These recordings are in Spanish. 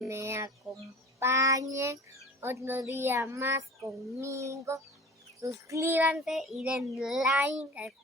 me acompañen otro día más conmigo. Suscríbanse y den like.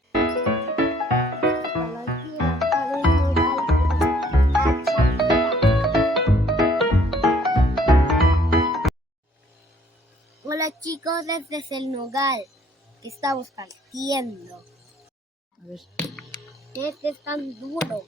Hola chicos, desde el nogal que estamos partiendo. A ver. Este es tan duro.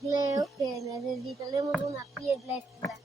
Creo que necesitaremos una piedra extra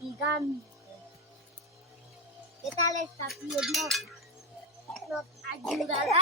gigante. ¿Qué tal esta piedra? ¿Nos ayudará?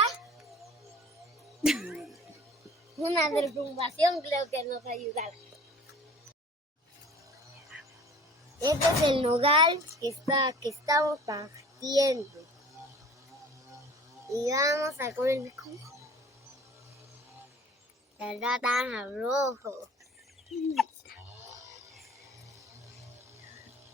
Una derrumbación creo que nos ayudará. Este es el nogal que estamos partiendo. Y vamos a comer está tan rojo.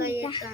Ahí está.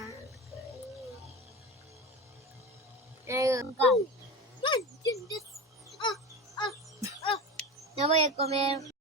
No voy a comer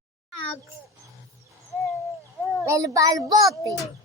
el barbote.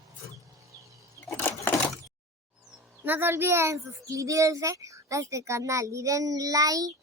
No se olviden suscribirse a este canal y den like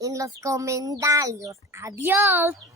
en los comentarios. Adiós.